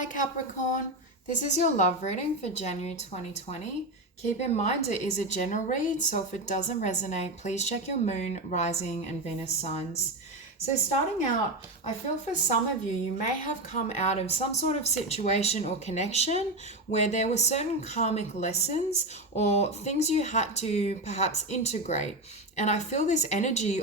Hi Capricorn, this is your love reading for January 2020. Keep in mind it is a general read, so if it doesn't resonate, please check your moon, rising, and Venus signs. So starting out, I feel for some of you, you may have come out of some sort of situation or connection where there were certain karmic lessons or things you had to perhaps integrate. And I feel this energy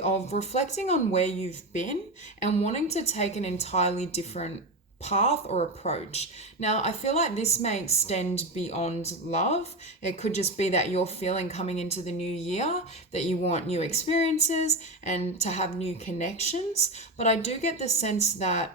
of reflecting on where you've been and wanting to take an entirely different path or approach. Now, I feel like this may extend beyond love. It could just be that you're feeling coming into the new year that you want new experiences and to have new connections. But I do get the sense that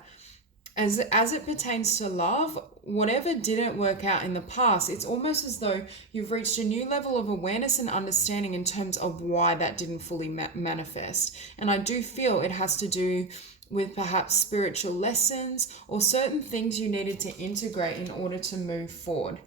as it pertains to love, whatever didn't work out in the past, it's almost as though you've reached a new level of awareness and understanding in terms of why that didn't fully manifest. And I do feel it has to do with perhaps spiritual lessons or certain things you needed to integrate in order to move forward.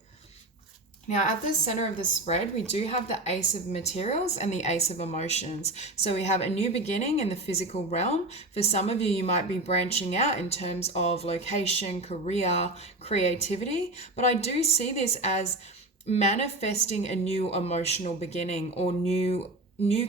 Now, at the center of the spread, we do have the Ace of Materials and the Ace of Emotions. So we have a new beginning in the physical realm. For some of you, you might be branching out in terms of location, career, creativity. But I do see this as manifesting a new emotional beginning or new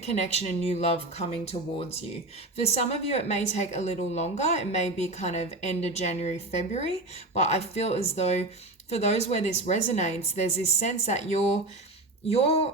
connection and new love coming towards you. For some of you, it may take a little longer. It may be kind of end of January, February, but I feel as though for those where this resonates, there's this sense that you're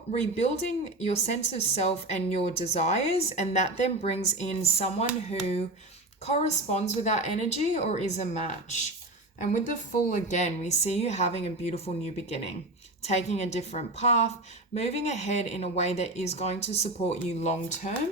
rebuilding your sense of self and your desires, and that then brings in someone who corresponds with that energy or is a match. And with the Fool again, we see you having a beautiful new beginning, taking a different path, moving ahead in a way that is going to support you long term,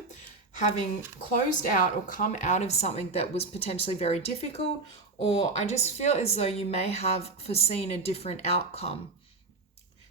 having closed out or come out of something that was potentially very difficult, or I just feel as though you may have foreseen a different outcome.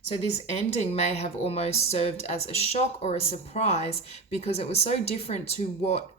So this ending may have almost served as a shock or a surprise because it was so different to what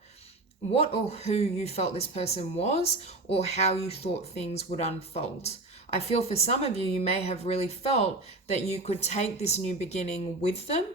or who you felt this person was or how you thought things would unfold. I feel for some of you, you may have really felt that you could take this new beginning with them,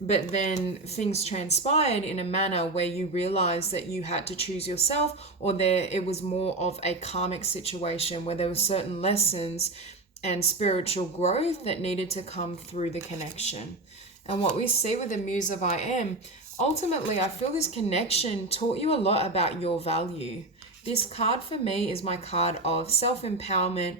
but then things transpired in a manner where you realized that you had to choose yourself, or it was more of a karmic situation where there were certain lessons and spiritual growth that needed to come through the connection. And what we see with the Muse of I Am, ultimately, I feel this connection taught you a lot about your value. This card for me is my card of self-empowerment,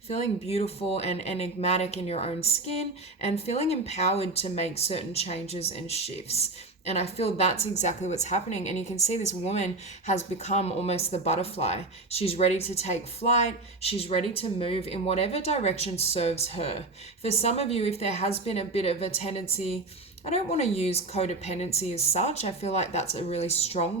feeling beautiful and enigmatic in your own skin, and feeling empowered to make certain changes and shifts. And I feel that's exactly what's happening. And you can see this woman has become almost the butterfly. She's ready to take flight. She's ready to move in whatever direction serves her. For some of you, if there has been a bit of a tendency, I don't want to use codependency as such. I feel like that's a really strong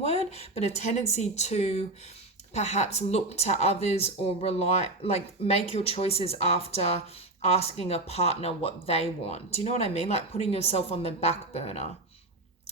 word, but a tendency to perhaps look to others or make your choices after asking a partner what they want. Do you know what I mean? Like putting yourself on the back burner.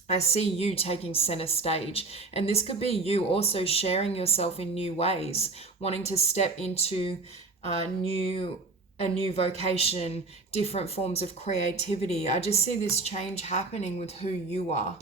I see you taking center stage, and this could be you also sharing yourself in new ways, wanting to step into a new vocation, different forms of creativity. I just see this change happening with who you are.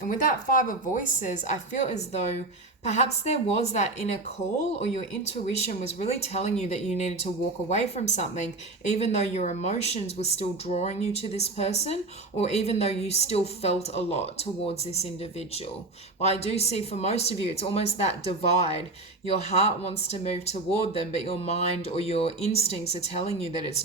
And with that Five of Voices, I feel as though perhaps there was that inner call, or your intuition was really telling you that you needed to walk away from something, even though your emotions were still drawing you to this person, or even though you still felt a lot towards this individual. But I do see for most of you, it's almost that divide. Your heart wants to move toward them, but your mind or your instincts are telling you that it's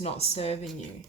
not serving you.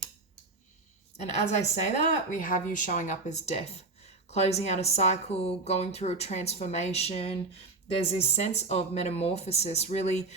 And as I say that, we have you showing up as death, closing out a cycle, going through a transformation. There's this sense of metamorphosis, really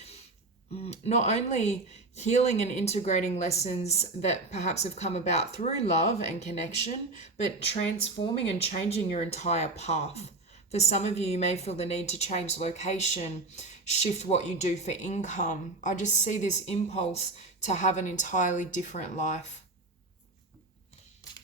not only healing and integrating lessons that perhaps have come about through love and connection, but transforming and changing your entire path. For some of you, you may feel the need to change location, shift what you do for income. I just see this impulse to have an entirely different life.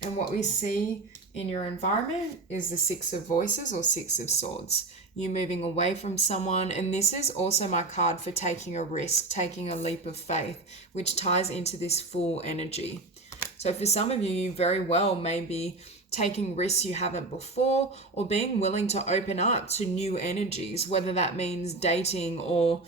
And what we see in your environment is the Six of Voices or Six of Swords. You moving away from someone, and this is also my card for taking a risk, taking a leap of faith, which ties into this Fool energy. So for some of you, you very well may be taking risks you haven't before, or being willing to open up to new energies, whether that means dating or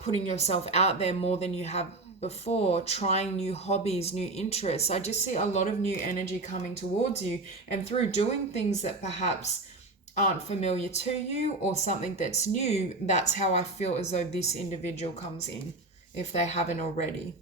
putting yourself out there more than you have before, trying new hobbies, new interests. I just see a lot of new energy coming towards you, and through doing things that perhaps aren't familiar to you or something that's new, that's how I feel as though this individual comes in, if they haven't already.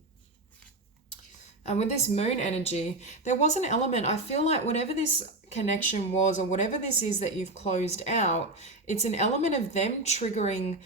And with this moon energy, there was an element, I feel like whatever this connection was or whatever this is that you've closed out, it's an element of them triggering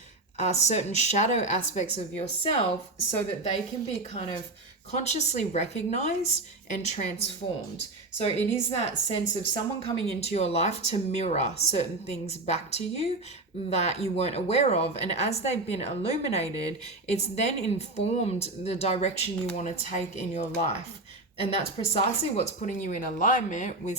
certain shadow aspects of yourself so that they can be kind of consciously recognized and transformed. So it is that sense of someone coming into your life to mirror certain things back to you that you weren't aware of. And as they've been illuminated, it's then informed the direction you want to take in your life. And that's precisely what's putting you in alignment with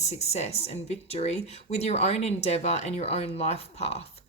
success and victory with your own endeavor and your own life path.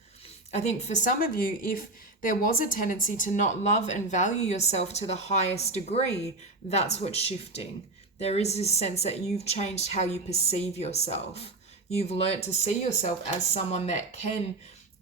I think for some of you, if there was a tendency to not love and value yourself to the highest degree, that's what's shifting. There is this sense that you've changed how you perceive yourself. You've learnt to see yourself as someone that can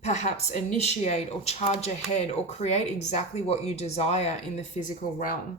perhaps initiate or charge ahead or create exactly what you desire in the physical realm.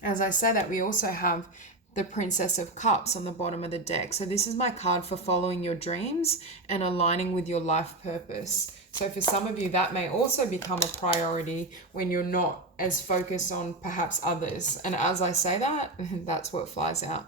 As I say that, we also have the Princess of Cups on the bottom of the deck. So this is my card for following your dreams and aligning with your life purpose. So for some of you, that may also become a priority when you're not as focused on perhaps others. And as I say that, that's what flies out.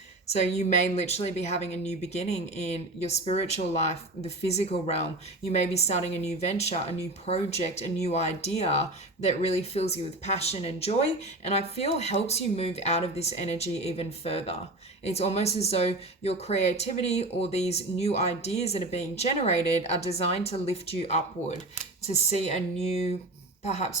So you may literally be having a new beginning in your spiritual life, the physical realm. You may be starting a new venture, a new project, a new idea that really fills you with passion and joy. And I feel helps you move out of this energy even further. It's almost as though your creativity or these new ideas that are being generated are designed to lift you upward, to see a new perhaps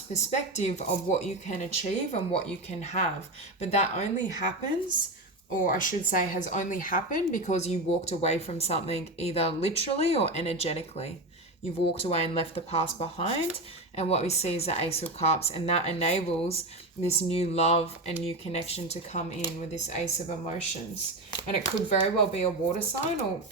perspective of what you can achieve and what you can have. But that only happens, or I should say has only happened because you walked away from something either literally or energetically. You've walked away and left the past behind. And what we see is the Ace of Cups, and that enables this new love and new connection to come in with this Ace of Emotions. And it could very well be a water sign or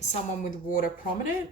someone with water prominent.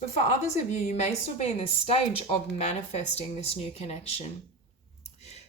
But for others of you, you may still be in this stage of manifesting this new connection.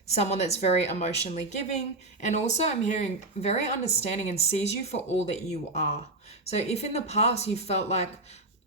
Someone that's very emotionally giving, and also I'm hearing very understanding and sees you for all that you are. So if in the past you felt like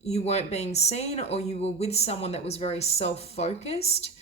you weren't being seen, or you were with someone that was very self-focused,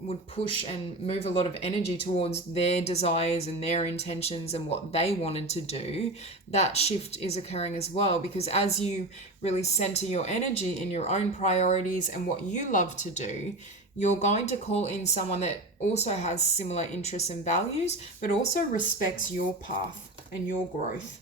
would push and move a lot of energy towards their desires and their intentions and what they wanted to do, that shift is occurring as well. Because as you really center your energy in your own priorities and what you love to do, you're going to call in someone that also has similar interests and values, but also respects your path and your growth.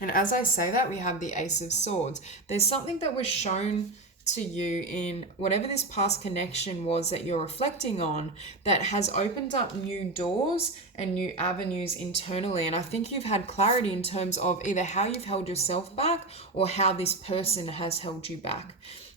And as I say that, we have the Ace of Swords. There's something that was shown to you in whatever this past connection was that you're reflecting on that has opened up new doors and new avenues internally. And I think you've had clarity in terms of either how you've held yourself back or how this person has held you back.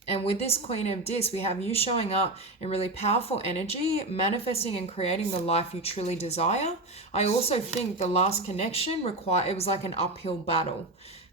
And with this Queen of Discs, we have you showing up in really powerful energy, manifesting and creating the life you truly desire. I also think the last connection it was like an uphill battle.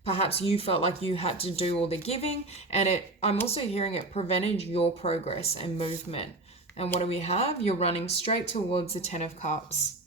Perhaps you felt like you had to do all the giving, and I'm also hearing it prevented your progress and movement. And what do we have? You're running straight towards the Ten of Cups.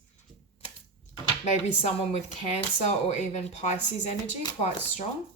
Maybe someone with Cancer or even Pisces energy, quite strong.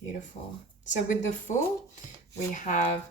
Beautiful. So with the Fool, we have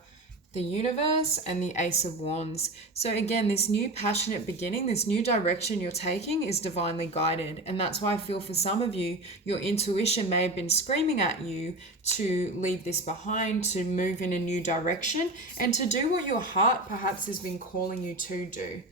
the Universe and the Ace of Wands. So again, this new passionate beginning, this new direction you're taking is divinely guided. And that's why I feel for some of you, your intuition may have been screaming at you to leave this behind, to move in a new direction, and to do what your heart perhaps has been calling you to do.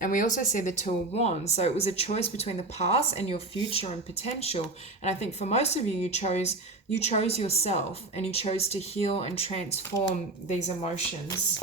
And we also see the Two of Wands. So it was a choice between the past and your future and potential. And I think for most of you, you chose yourself, and you chose to heal and transform these emotions.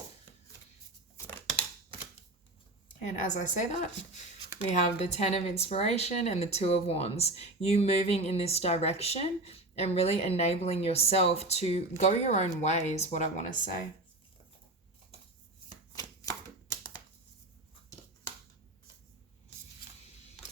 And as I say that, we have the Ten of Inspiration and the Two of Wands. You moving in this direction and really enabling yourself to go your own way is what I want to say.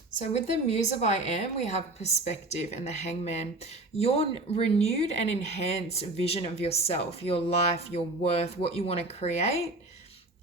So So with the Muse of I Am, we have perspective and the Hangman. Your renewed and enhanced vision of yourself, your life, your worth, what you want to create,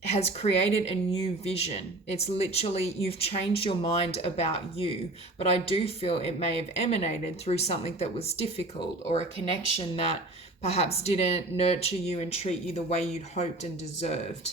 has created a new vision. It's literally, you've changed your mind about you, but I do feel it may have emanated through something that was difficult, or a connection that perhaps didn't nurture you and treat you the way you'd hoped and deserved.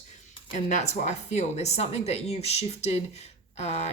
And that's what I feel. There's something that you've shifted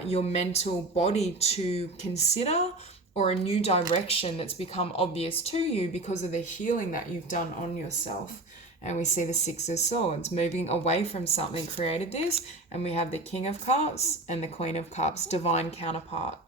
your mental body to consider, or a new direction that's become obvious to you because of the healing that you've done on yourself. And we see the Six of Swords moving away from something created this, and we have the King of Cups and the Queen of Cups, divine counterpart.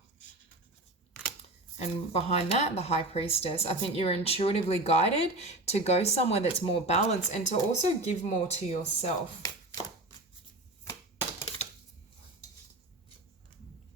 And behind that, the High Priestess. I think you're intuitively guided to go somewhere that's more balanced, and to also give more to yourself.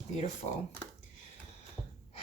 Beautiful.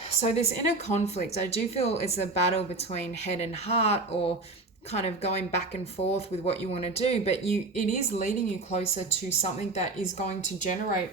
So this inner conflict, I do feel, is a battle between head and heart, or kind of going back and forth with what you want to do, but it is leading you closer to something that is going to generate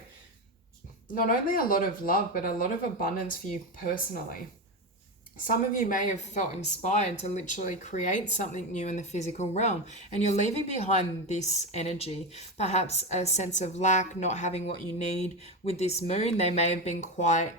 not only a lot of love, but a lot of abundance for you personally. Some of you may have felt inspired to literally create something new in the physical realm, and you're leaving behind this energy, perhaps a sense of lack, not having what you need. With this moon, they may have been quite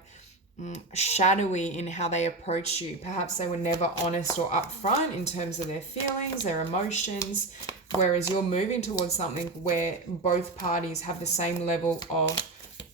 shadowy in how they approach you. Perhaps they were never honest or upfront in terms of their feelings, their emotions, whereas you're moving towards something where both parties have the same level of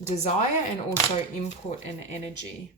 desire and also input and energy.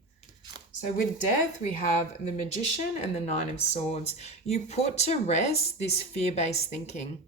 So with Death, we have the Magician and the Nine of Swords. You put to rest this fear-based thinking.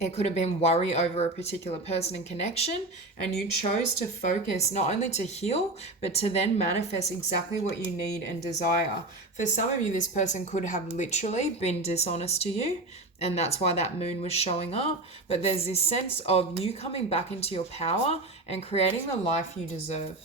It could have been worry over a particular person and connection, and you chose to focus not only to heal, but to then manifest exactly what you need and desire. For some of you, this person could have literally been dishonest to you, and that's why that moon was showing up. But there's this sense of you coming back into your power and creating the life you deserve.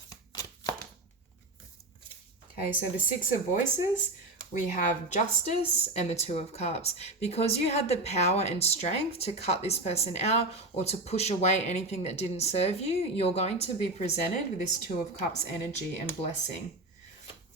Okay, so the Six of Voices, we have Justice and the Two of Cups. Because you had the power and strength to cut this person out, or to push away anything that didn't serve you, you're going to be presented with this Two of Cups energy and blessing.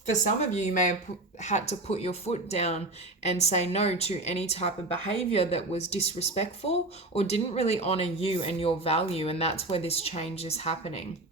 For some of you, you may have had to put your foot down and say no to any type of behavior that was disrespectful or didn't really honor you and your value, and that's where this change is happening.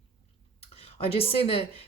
I just see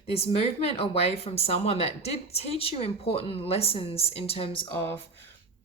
this movement away from someone that did teach you important lessons in terms of,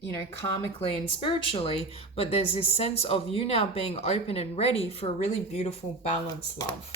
karmically and spiritually, but there's this sense of you now being open and ready for a really beautiful, balanced love.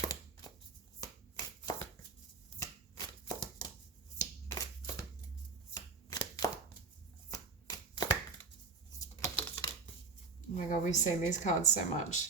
Oh my God, we've seen these cards so much.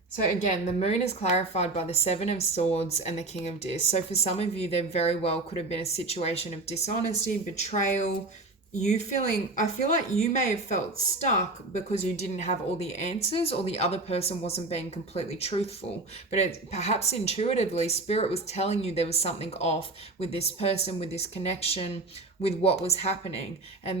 So again, the moon is clarified by the Seven of Swords and the King of Discs. So for some of you, there very well could have been a situation of dishonesty, betrayal, I feel like you may have felt stuck because you didn't have all the answers, or the other person wasn't being completely truthful. But perhaps intuitively, Spirit was telling you there was something off with this person, with this connection, with what was happening. And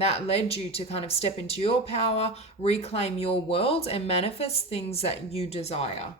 that led you to kind of step into your power, reclaim your world, and manifest things that you desire.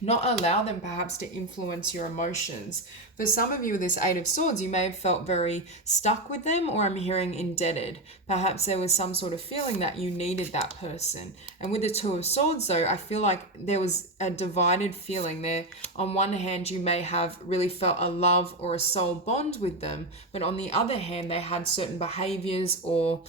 Not allow them perhaps to influence your emotions. For some of you with this Eight of Swords, you may have felt very stuck with them, or I'm hearing indebted. Perhaps there was some sort of feeling that you needed that person. And with the Two of Swords though, I feel like there was a divided feeling there. On one hand, you may have really felt a love or a soul bond with them, but on the other hand, they had certain behaviors, or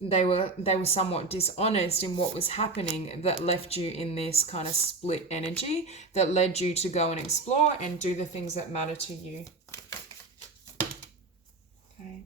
they were somewhat dishonest in what was happening, that left you in this kind of split energy that led you to go and explore and do the things that matter to you. Okay.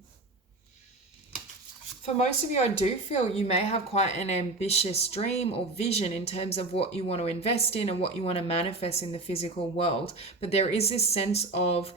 For most of you, I do feel you may have quite an ambitious dream or vision in terms of what you want to invest in and what you want to manifest in the physical world. But there is this sense of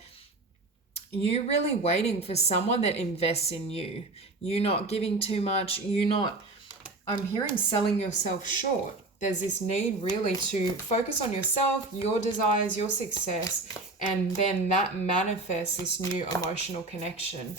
you really waiting for someone that invests in you. You not giving too much. I'm hearing selling yourself short. There's this need really to focus on yourself, your desires, your success, and then that manifests this new emotional connection.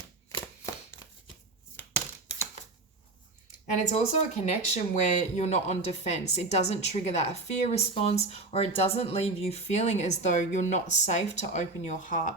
And it's also a connection where you're not on defense. It doesn't trigger that fear response, or it doesn't leave you feeling as though you're not safe to open your heart.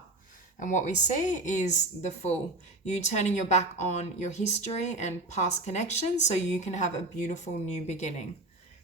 And what we see is the Fool, you turning your back on your history and past connections so you can have a beautiful new beginning.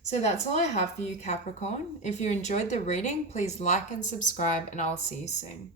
So that's all I have for you, Capricorn. If you enjoyed the reading, please like and subscribe, and I'll see you soon.